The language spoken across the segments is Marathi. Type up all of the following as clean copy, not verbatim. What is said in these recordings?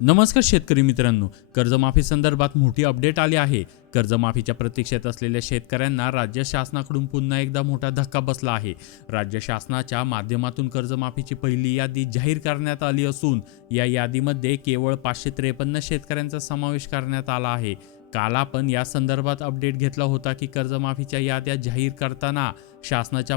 नमस्कार शेतकरी मित्रांनो, कर्जमाफी संदर्भात मोठी अपडेट आली आहे। कर्जमाफीच्या प्रतीक्षेत असलेल्या शेतकऱ्यांना राज्य शासनाकडून पुन्हा एकदा मोठा धक्का बसला आहे। राज्य शासनाच्या माध्यमातून कर्जमाफीची पहिली यादी जाहीर करण्यात आली असून या यादीमध्ये केवळ 553 शेतकऱ्यांचा समावेश करण्यात आला आहे। काल आपण या संदर्भात अपडेट घेतला होता की कर्जमाफीच्या याद्या जाहीर करताना शासनाच्या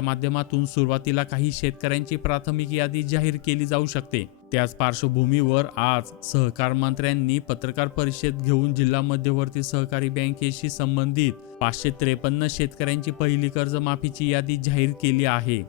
माध्यमातून सुरुवातीला काही शेतकऱ्यांची प्राथमिक यादी जाहीर केली जाऊ शकते। त्याच पार्श्वभूमीवर आज सहकार मंत्र्यांनी पत्रकार परिषद घेऊन जिल्हा मध्यवर्ती सहकारी बँकेशी संबंधित 553 शेतकऱ्यांची पहिली कर्जमाफीची यादी जाहीर केली आहे।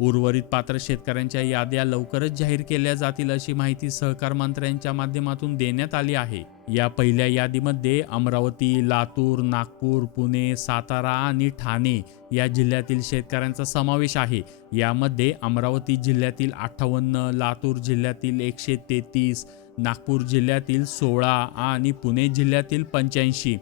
उर्वरित पात्र शेतकऱ्यांच्या याद्या लवकरच जाहीर केल्या जातील अशी माहिती सहकार मंत्र्यांच्या माध्यमातून देण्यात आली आहे। या पहिल्या यादीमध्ये अमरावती, लातूर, नागपूर, पुणे, सातारा आणि ठाणे या जिल्ह्यातील शेतकऱ्यांचा समावेश आहे। यामध्ये अमरावती जिल्ह्यातील 58, लातूर जिल्ह्यातील 133, नागपूर जिल्ह्यातील 16 आणि पुणे जिल्ह्यातील 85,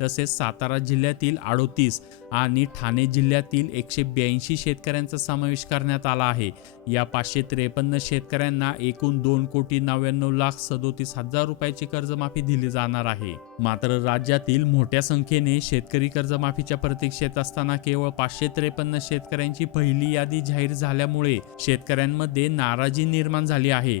तसेच सातारा जिल्ह्यातील 38 आणि ठाणे जिल्ह्यातील 182 शेतकऱ्यांचा समावेश करण्यात आला आहे। या 553 शेतकऱ्यांना एकूण 2,99,37,000 रुपयाची कर्जमाफी दिली जाणार आहे। मात्र राज्यातील मोठ्या संख्येने शेतकरी कर्जमाफीच्या प्रतीक्षेत असताना केवळ 553 शेतकऱ्यांची पहिली यादी जाहीर झाल्यामुळे शेतकऱ्यांमध्ये नाराजी निर्माण झाली आहे।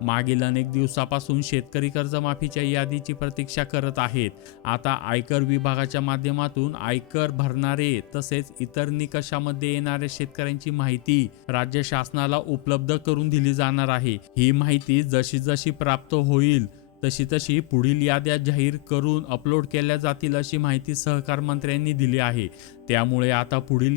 मागील अनेक दिवसापासून शेतकरी कर्जमाफीच्या यादीची प्रतीक्षा करत आहेत। आता आयकर विभागाच्या माध्यमातून आयकर भरणारे तसेच इतर निकषामध्ये येणाऱ्या शेतकऱ्यांची माहिती राज्य शासनाला उपलब्ध करून दिली जाणार आहे। ही माहिती जशी जशी प्राप्त होईल तशी तशी पुढील याद्या जाहीर करून अपलोड केल्या जातील अशी माहिती सहकार मंत्र्यांनी दिली आहे। त्यामुळे आता पुढील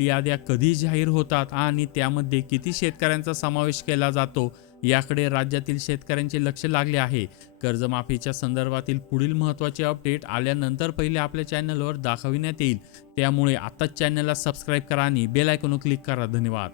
याद्या कधी जाहीर होतात आणि त्यामध्ये किती शेतकऱ्यांचा समावेश केला जातो याकडे राज्यातील शेतकऱ्यांचे लक्ष लागले आहे। कर्जमाफीच्या संदर्भातील पुढील महत्त्वाचे अपडेट आल्यानंतर पहिले आपल्या चॅनलवर दाखविण्यात येईल। त्यामुळे आताच चॅनलला सबस्क्राईब करा आणि बेल आयकॉनवर क्लिक करा। धन्यवाद।